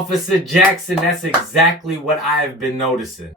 Officer Jackson, that's exactly what I have been noticing.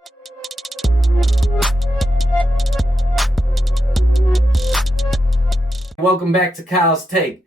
Welcome back to Kyle's Take.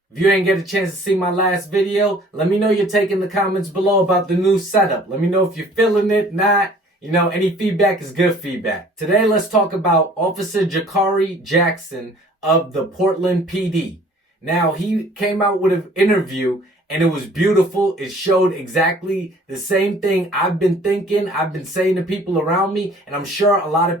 If you didn't get a chance to see my last video, let me know your take in the comments below about the new setup. Let me know if you're feeling it, not. Any feedback is good feedback. Today, let's talk about Officer Jakari Jackson of the Portland PD. Now, he came out with an interview and it was beautiful. It showed exactly the same thing I've been thinking, I've been saying to people around me, and I'm sure a lot of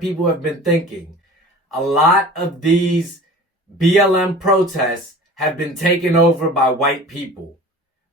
people have been thinking. A lot of these BLM protests have been taken over by white people.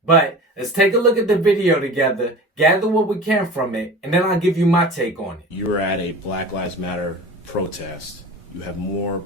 But let's take a look at the video together, gather what we can from it, and then I'll give you my take on it. You're at a Black Lives Matter protest. You have more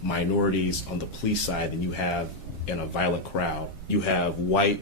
minorities on the police side than you have in a violent crowd. You have white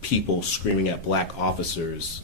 people screaming at black officers.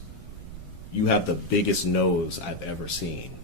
You have the biggest nose I've ever seen.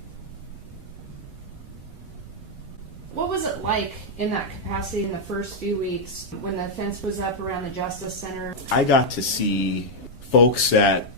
What was it like in that capacity in the first few weeks when the fence was up around the Justice Center? I got to see folks that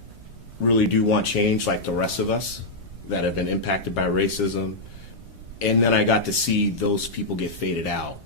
really do want change, like the rest of us, that have been impacted by racism. And then I got to see those people get faded out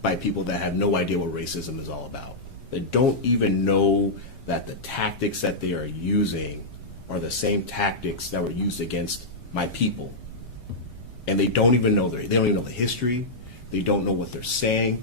by people that have no idea what racism is all about. They don't even know that the tactics that they are using are the same tactics that were used against my people. And they don't even know they don't even know the history. They don't know what they're saying.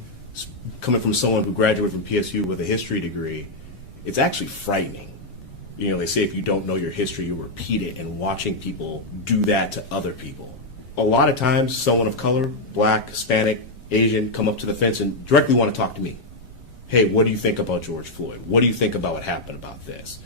Coming from someone who graduated from PSU with a history degree, it's actually frightening. They say if you don't know your history, you repeat it, and watching people do that to other people. A lot of times, someone of color, black, Hispanic, Asian, come up to the fence and directly want to talk to me. Hey, what do you think about George Floyd? What do you think about what happened about this?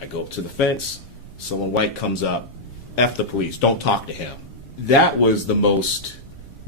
I go up to the fence, someone white comes up, F the police, don't talk to him. That was the most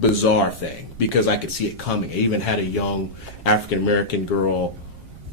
bizarre thing because I could see it coming. I even had a young African-American girl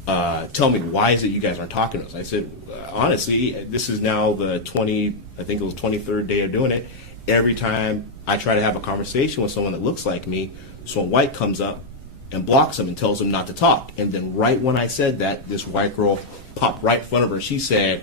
tell me, why is it you guys aren't talking to us? I said, honestly, this is now the 23rd day of doing it. Every time I try to have a conversation with someone that looks like me, someone white comes up and blocks them and tells them not to talk. And then right when I said that, this white girl popped right in front of her and she said,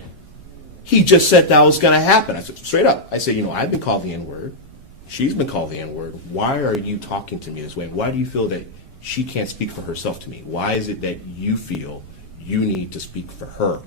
he just said that was going to happen. I said, straight up. I said, I've been called the N-word. She's been called the N-word. Why are you talking to me this way? Why do you feel that she can't speak for herself to me? Why is it that you feel you need to speak for her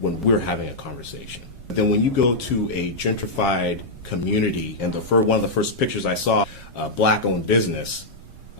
when we're having a conversation? But then when you go to a gentrified community, and one of the first pictures I saw, black-owned business,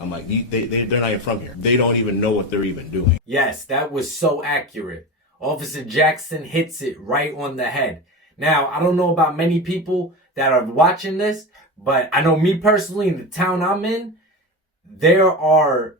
I'm like, they're not even from here. They don't even know what they're even doing. Yes, that was so accurate. Officer Jackson hits it right on the head. Now, I don't know about many people that are watching this, but I know me personally in the town I'm in, there were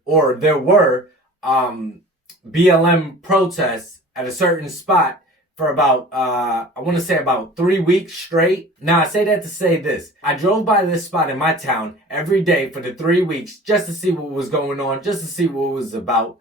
BLM protests at a certain spot for about, I want to say about 3 weeks straight. Now, I say that to say this. I drove by this spot in my town every day for the 3 weeks just to see what was going on, just to see what it was about.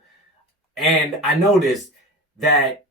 And I noticed that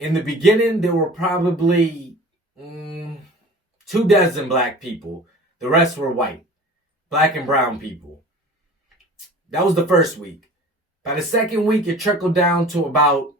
in the beginning, there were probably 24 black people. The rest were white, black and brown people. That was the first week. By the second week, it trickled down to about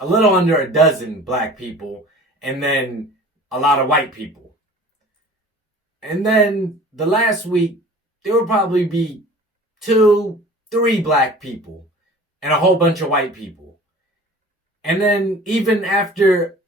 a little under a dozen black people and then a lot of white people. And then the last week, there would probably be 2-3 black people and a whole bunch of white people. And then even after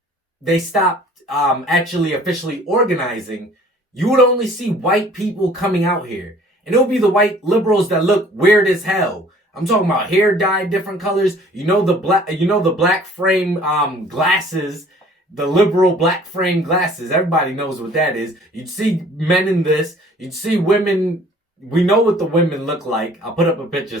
they stopped actually officially organizing, you would only see white people coming out here. And it would be the white liberals that look weird as hell. I'm talking about hair dyed different colors. The black frame glasses, the liberal black frame glasses. Everybody knows what that is. You'd see men in this. You'd see women. We know what the women look like. I'll put up a picture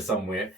somewhere.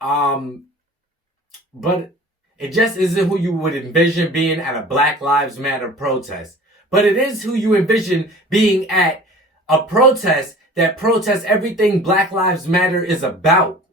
But it just isn't who you would envision being at a Black Lives Matter protest. But it is who you envision being at a protest that protests everything Black Lives Matter is about.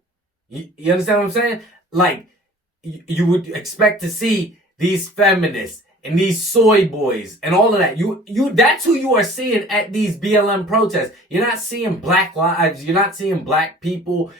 You understand what I'm saying? Like, you would expect to see these feminists and these soy boys and all of that. That's who you are seeing at these BLM protests. You're not seeing black lives. You're not seeing black people.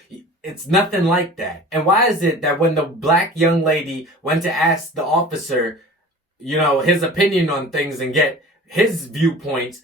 It's nothing like that. And why is it that when the black young lady went to ask the officer, his opinion on things and get his viewpoints,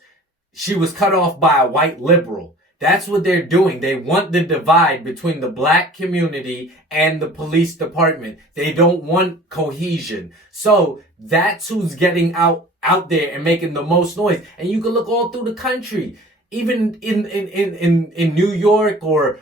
she was cut off by a white liberal? That's what they're doing. They want the divide between the black community and the police department. They don't want cohesion. So that's who's getting out there and making the most noise. And you can look all through the country. Even in New York or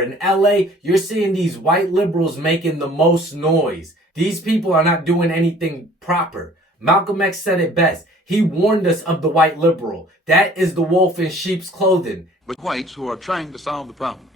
in LA, you're seeing these white liberals making the most noise. These people are not doing anything proper. Malcolm X said it best. He warned us of the white liberal. That is the wolf in sheep's clothing. But whites who are trying to solve the problem.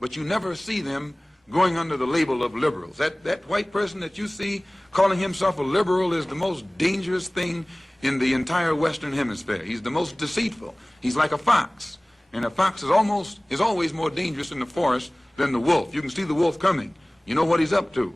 But you never see them going under the label of liberals. That white person that you see calling himself a liberal is the most dangerous thing in the entire Western Hemisphere. He's the most deceitful. He's like a fox. And a fox is always more dangerous in the forest than the wolf. You can see the wolf coming. You know what he's up to.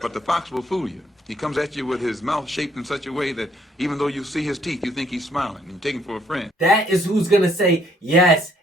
But the fox will fool you. He comes at you with his mouth shaped in such a way that even though you see his teeth, you think he's smiling and you take him for a friend. That is who's going to say, yes,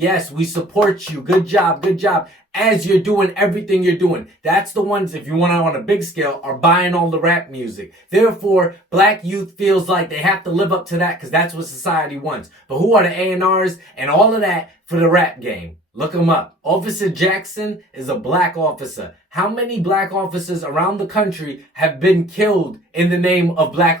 we support you. Good job. As you're doing everything you're doing. That's the ones, if you want to on a big scale, are buying all the rap music. Therefore, black youth feels like they have to live up to that because that's what society wants. But who are the A&Rs and all of that for the rap game? Look them up. Officer Jackson is a black officer. How many black officers around the country have been killed in the name of Black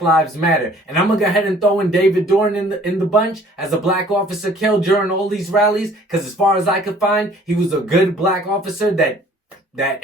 Lives Matter? And I'm going to go ahead and throw in David Dorn in the bunch as a black officer killed during all these rallies. Because as far as I could find, he was a good black officer that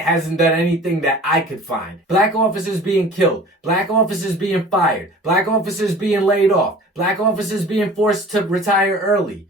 hasn't done anything that I could find. Black officers being killed. Black officers being fired. Black officers being laid off. Black officers being forced to retire early.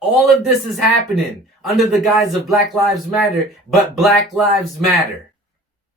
All of this is happening under the guise of Black Lives Matter, but Black Lives Matter.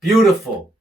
Beautiful.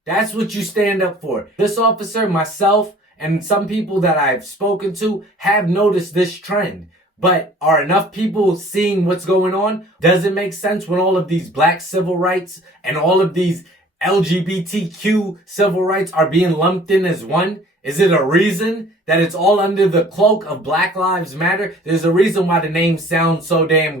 That's what you stand up for. This officer, myself, and some people that I've spoken to have noticed this trend. But are enough people seeing what's going on? Does it make sense when all of these black civil rights and all of these LGBTQ civil rights are being lumped in as one? Is it a reason that it's all under the cloak of Black Lives Matter? There's a reason why the name sounds so damn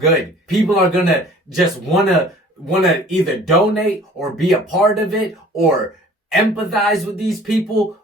good. People are gonna just wanna either donate or be a part of it or empathize with these people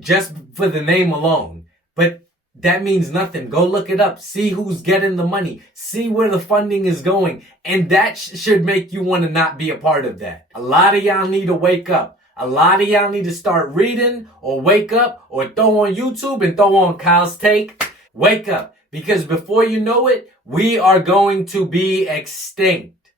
just for the name alone. But that means nothing. Go look it up. See who's getting the money. See where the funding is going. And that should make you want to not be a part of that. A lot of y'all need to wake up. A lot of y'all need to start reading or wake up or throw on YouTube and throw on Kyle's Take. Wake up. Because before you know it, we are going to be extinct.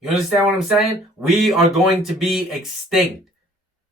You understand what I'm saying? We are going to be extinct.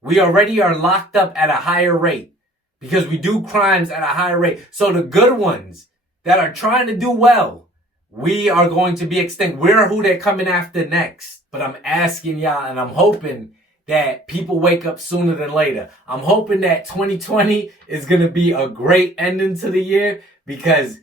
We already are locked up at a higher rate because we do crimes at a higher rate. So the good ones that are trying to do well, we are going to be extinct. We're who they're coming after next. But I'm asking y'all and I'm hoping that people wake up sooner than later. I'm hoping that 2020 is going to be a great ending to the year because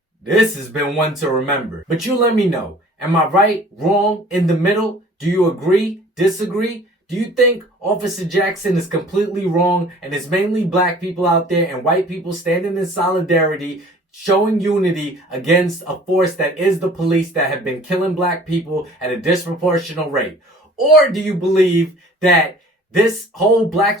this has been one to remember. But you let me know. Am I right, wrong, in the middle? Do you agree, disagree? Do you think Officer Jackson is completely wrong and it's mainly black people out there and white people standing in solidarity, showing unity against a force that is the police that have been killing black people at a disproportionate rate? Or do you believe that this whole Black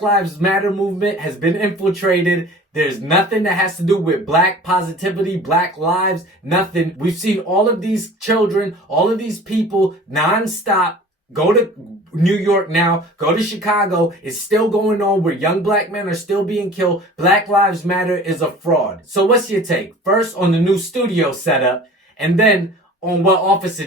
Lives Matter movement has been infiltrated? There's nothing that has to do with black positivity, black lives, nothing. We've seen all of these children, all of these people nonstop go to New York now, go to Chicago. It's still going on where young black men are still being killed. Black Lives Matter is a fraud. So what's your take? First on the new studio setup and then on what Officer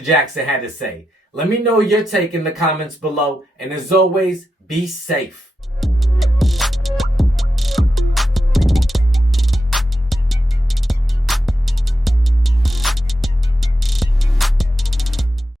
Jackson had to say. Let me know your take in the comments below. And as always, be safe.